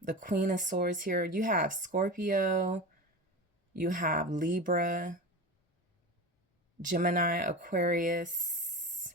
the Queen of Swords here, you have Scorpio, you have Libra, Gemini, Aquarius,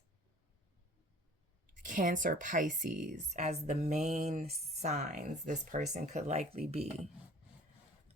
Cancer, Pisces as the main signs this person could likely be.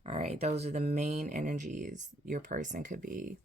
All right, those are the main energies your person could be.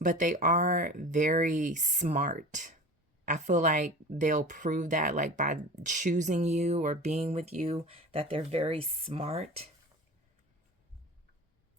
But they are very smart. I feel like they'll prove that, like by choosing you or being with you, that they're very smart.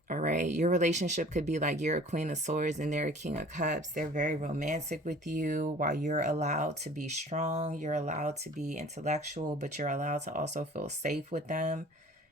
All right. Your relationship could be like you're a Queen of Swords and they're a King of Cups. They're very romantic with you while you're allowed to be strong. You're allowed to be intellectual, but you're allowed to also feel safe with them.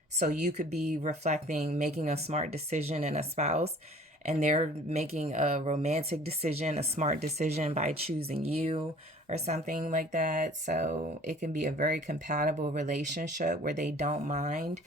So you could be reflecting, making a smart decision in a spouse, and they're making a romantic decision, a smart decision by choosing you or something like that. So it can be a very compatible relationship where they don't mind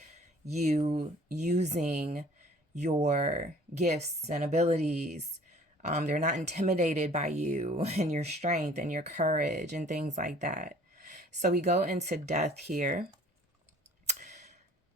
you using your gifts and abilities. They're not intimidated by you and your strength and your courage and things like that. So we go into death here.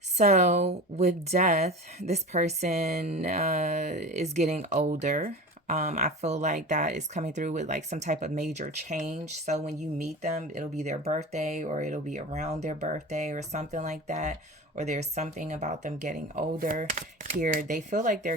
So with death, this person is getting older. I feel like that is coming through with like some type of major change. So when you meet them, it'll be their birthday or it'll be around their birthday or something like that. Or there's something about them getting older here. They feel like they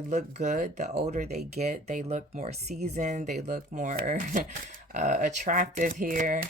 look good. The older they get, they look more seasoned. They look more attractive here.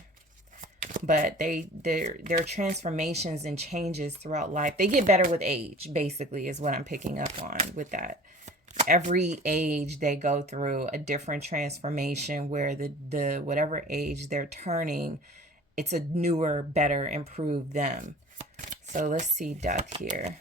But their transformations and changes throughout life, they get better with age, basically, is what I'm picking up on with that. Every age they go through a different transformation where the whatever age they're turning, it's a newer, better, improved them. So let's see death here.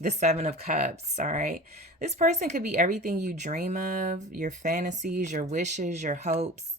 The Seven of Cups, all right? This person could be everything you dream of, your fantasies, your wishes, your hopes,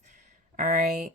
all right?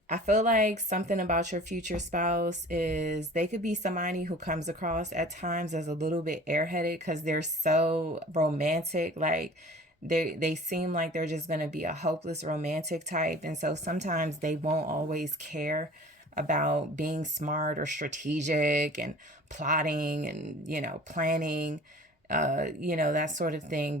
I feel like something about your future spouse is they could be somebody who comes across at times as a little bit airheaded because they're so romantic. Like they seem like they're just going to be a hopeless romantic type. And so sometimes they won't always care about being smart or strategic and plotting and, planning, that sort of thing.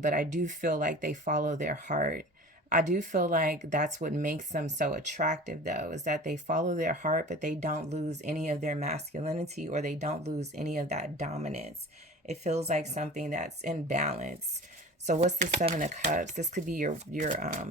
But I do feel like they follow their heart. I do feel like that's what makes them so attractive, though, is that they follow their heart, but they don't lose any of their masculinity or they don't lose any of that dominance. It feels like something that's in balance. So what's the Seven of Cups? This could be your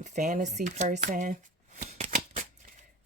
fantasy person.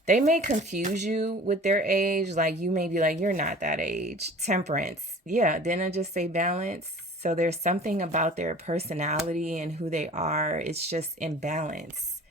They may confuse you with their age. Like you may be like, you're not that age. Temperance. Yeah, didn't I just say balance? So there's something about their personality and who they are. It's just in balance.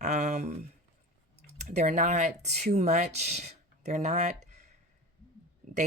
They're not too much. They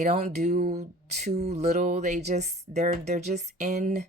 don't do too little. They're just in,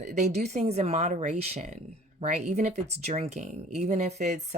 they do things in moderation, right? Even if it's drinking, even if it's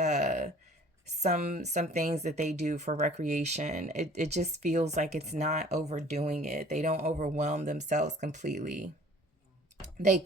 some things that they do for recreation, it just feels like it's not overdoing it. They don't overwhelm themselves completely. They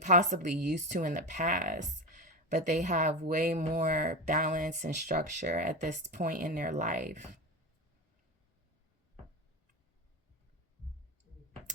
possibly used to in the past, but they have way more balance and structure at this point in their life.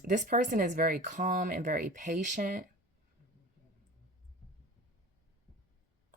This person is very calm and very patient.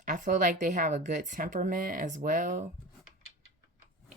I feel like they have a good temperament as well.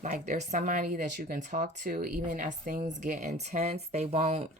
Like there's somebody that you can talk to even as things get intense. They won't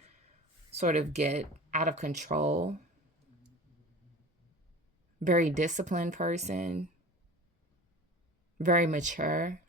sort of get out of control. Very disciplined person. Very mature.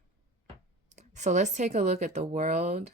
So let's take a look at the world.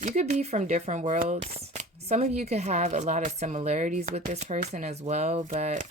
You could be from different worlds. Some of you could have a lot of similarities with this person as well, but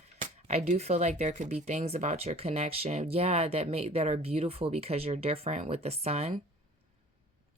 I do feel like there could be things about your connection, yeah, that are beautiful because you're different with the sun.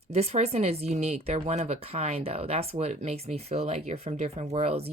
This person is unique. They're one of a kind, though. That's what makes me feel like you're from different worlds.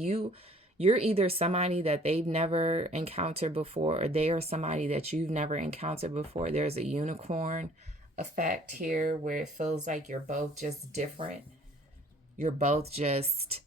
You're either somebody that they've never encountered before, or they are somebody that you've never encountered before. There's a unicorn effect here where it feels like you're both just different. You're both just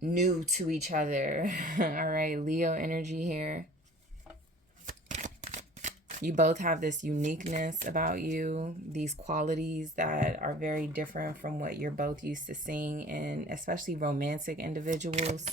new to each other. All right, Leo energy here. You both have this uniqueness about you, these qualities that are very different from what you're both used to seeing in especially romantic individuals.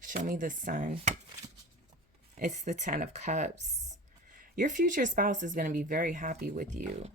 Show me the sun. It's the 10 of Cups. Your future spouse is going to be very happy with you.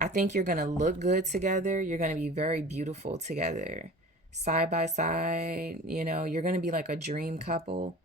I think you're going to look good together. You're going to be very beautiful together. Side by side, you're going to be like a dream couple.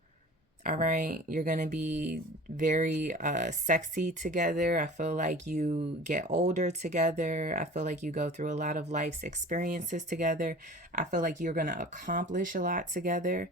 All right. You're going to be very sexy together. I feel like you get older together. I feel like you go through a lot of life's experiences together. I feel like you're going to accomplish a lot together.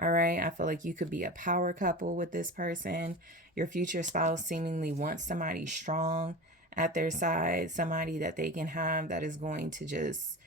All right. I feel like you could be a power couple with this person. Your future spouse seemingly wants somebody strong at their side, somebody that they can have that is going to just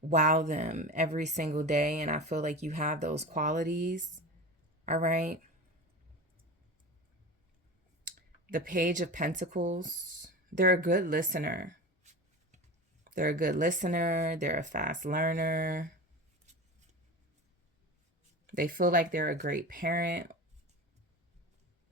wow them every single day. And I feel like you have those qualities. All right. The Page of Pentacles. They're a good listener. They're a good listener. They're a fast learner. They feel like they're a great parent.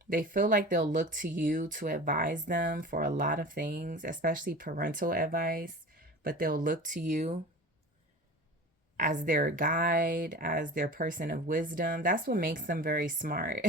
They feel like they'll look to you to advise them for a lot of things, especially parental advice, but they'll look to you as their guide, as their person of wisdom. That's what makes them very smart.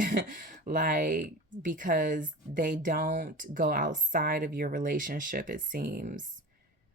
Like, because they don't go outside of your relationship, it seems.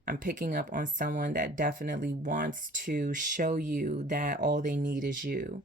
I'm picking up on someone that definitely wants to show you that all they need is you.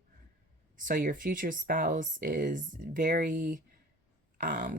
So your future spouse is very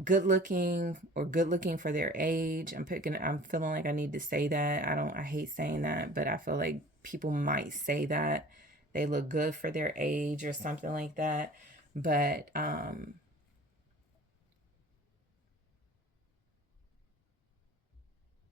good looking or good looking for their age. I'm feeling like I need to say that. I hate saying that, but I feel like people might say that they look good for their age or something like that. But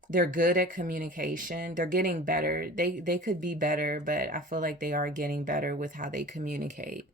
they're good at communication. They're getting better. They could be better, but I feel like they are getting better with how they communicate.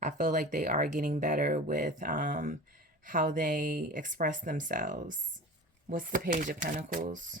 I feel like they are getting better with how they express themselves. What's the Page of Pentacles?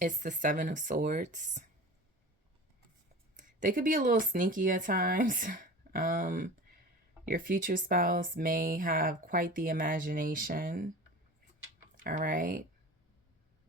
It's the Seven of Swords. They could be a little sneaky at times. Your future spouse may have quite the imagination. All right.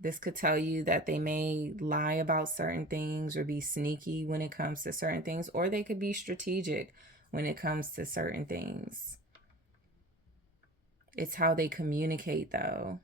This could tell you that they may lie about certain things or be sneaky when it comes to certain things, or they could be strategic when it comes to certain things. It's how they communicate, though.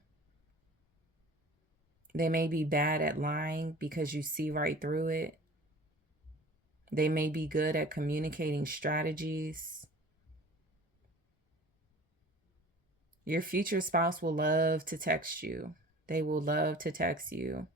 They may be bad at lying because you see right through it. They may be good at communicating strategies. Your future spouse will love to text you. They will love to text you.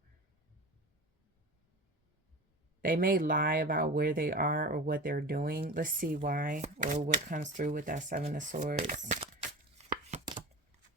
They may lie about where they are or what they're doing. Let's see why or what comes through with that Seven of Swords.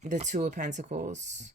The Two of Pentacles.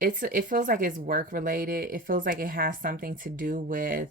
It feels like it's work related. It feels like it has something to do with,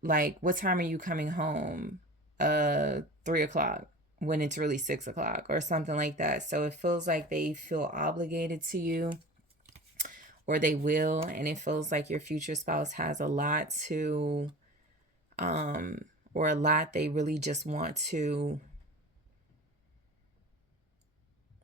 like, what time are you coming home? 3 o'clock when it's really 6 o'clock or something like that. So it feels like they feel obligated to you, or they will, and it feels like your future spouse has a lot to or a lot they really just want to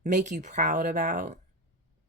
make you proud about.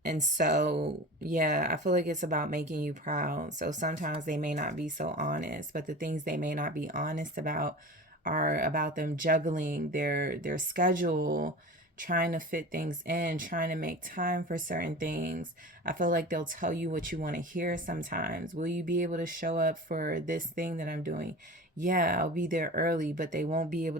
And so, yeah, I feel like it's about making you proud. So sometimes they may not be so honest, but the things they may not be honest about are about them juggling their schedule, trying to fit things in, trying to make time for certain things. I feel like they'll tell you what you want to hear sometimes. Will you be able to show up for this thing that I'm doing? yeah, I'll be there early, but they won't be able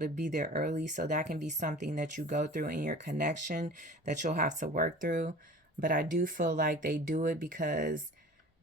to be there early. So that can be something that you go through in your connection that you'll have to work through. But I do feel like they do it because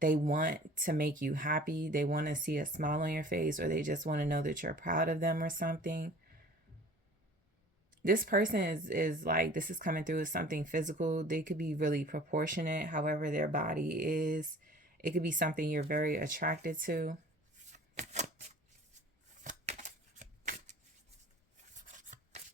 they want to make you happy. They want to see a smile on your face, or they just want to know that you're proud of them or something. This person is like, this is coming through as something physical. They could be really proportionate, however their body is. It could be something you're very attracted to.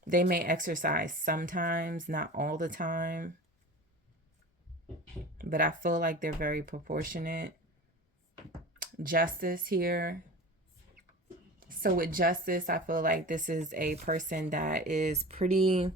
They may exercise sometimes, not all the time, but I feel like they're very proportionate. Justice here. So with justice, I feel like this is a person that is pretty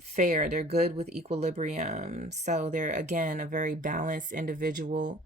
fair. They're good with equilibrium. So they're, again, a very balanced individual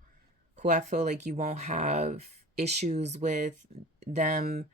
who I feel like you won't have issues with them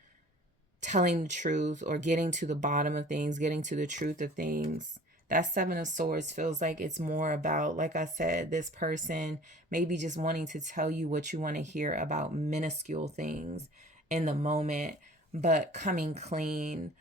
telling the truth or getting to the bottom of things, getting to the truth of things. That Seven of Swords feels like it's more about, like I said, this person maybe just wanting to tell you what you want to hear about minuscule things in the moment, but coming clean,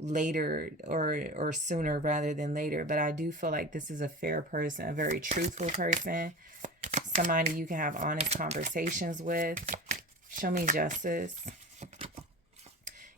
later or sooner rather than later. But I do feel like this is a fair person, a very truthful person, somebody you can have honest conversations with. Show me justice.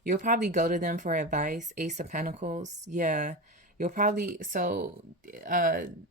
You'll probably go to them for advice. Ace of Pentacles. Yeah. You'll probably, so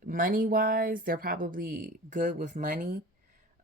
money wise, they're probably good with money.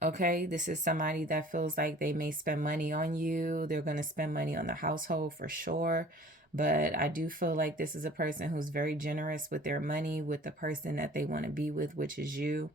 Okay. This is somebody that feels like they may spend money on you. They're going to spend money on the household for sure. But I do feel like this is a person who's very generous with their money, with the person that they want to be with, which is you.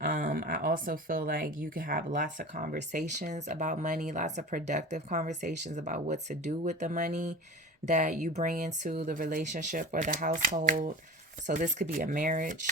I also feel like you can have lots of conversations about money, lots of productive conversations about what to do with the money that you bring into the relationship or the household. So this could be a marriage.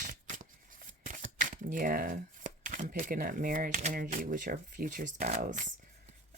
Yeah, I'm picking up marriage energy with your future spouse.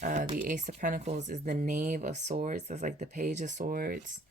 The Ace of Pentacles is the Knave of Swords. That's like the Page of Swords.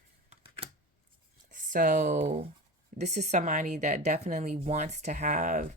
So this is somebody that definitely wants to have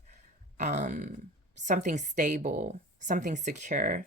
something stable, something secure.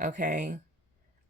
Okay.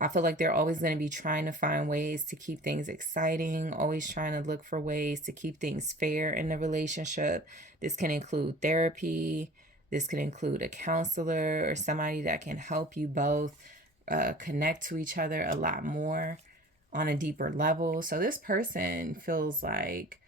I feel like they're always going to be trying to find ways to keep things exciting, always trying to look for ways to keep things fair in the relationship. This can include therapy. This can include a counselor or somebody that can help you both connect to each other a lot more on a deeper level. So this person feels like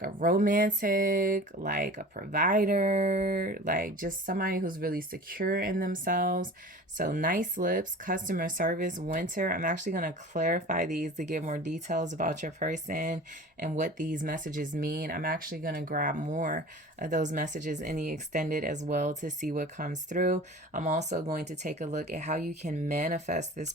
a romantic, like a provider, like just somebody who's really secure in themselves. So nice lips, customer service, winter. I'm actually going to clarify these to get more details about your person and what these messages mean. I'm actually going to grab more of those messages in the extended as well to see what comes through. I'm also going to take a look at how you can manifest this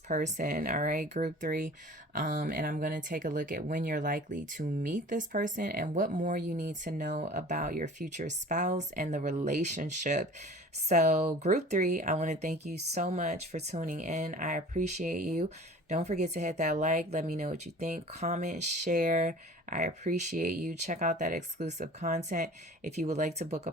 person. All right, group 3. And I'm going to take a look at when you're likely to meet this person and what more you need to know about your future spouse and the relationship. So group 3, I want to thank you so much for tuning in. I appreciate you. Don't forget to hit that like. Let me know what you think. Comment, share. I appreciate you. Check out that exclusive content. If you would like to book a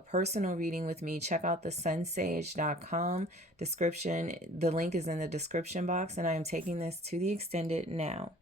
personal reading with me, check out TheSunSage.com description. The link is in the description box, and I am taking this to the extended now.